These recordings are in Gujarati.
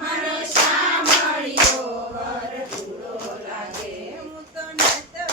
મારો શામળિયો વરઘોડો લાગે. હું તો નચતું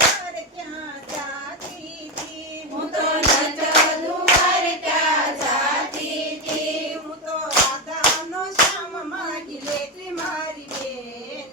વાર ક્યાં જાતી હતી. હું તો નચતું વાર ક્યાં જાતી હતી. હું તો રાધાનો શ્યામ માગી લેતી મારી બેન.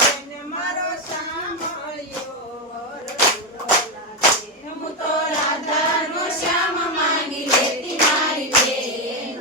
બેન મારો શામળિયો વરઘોડો લાગે. હું તો રાધાનો શ્યામ માંગી લેતી મારી બેન.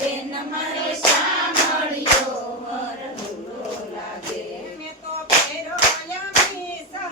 બેન મારા